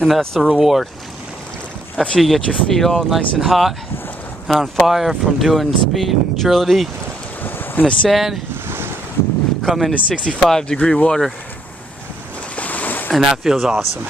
And that's the reward. After you get your feet all nice and hot and on fire from doing speed and agility in the sand, come into 65-degree water, and that feels awesome.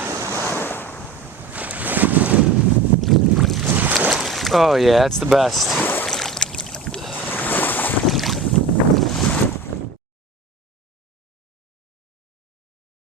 Oh yeah, that's the best.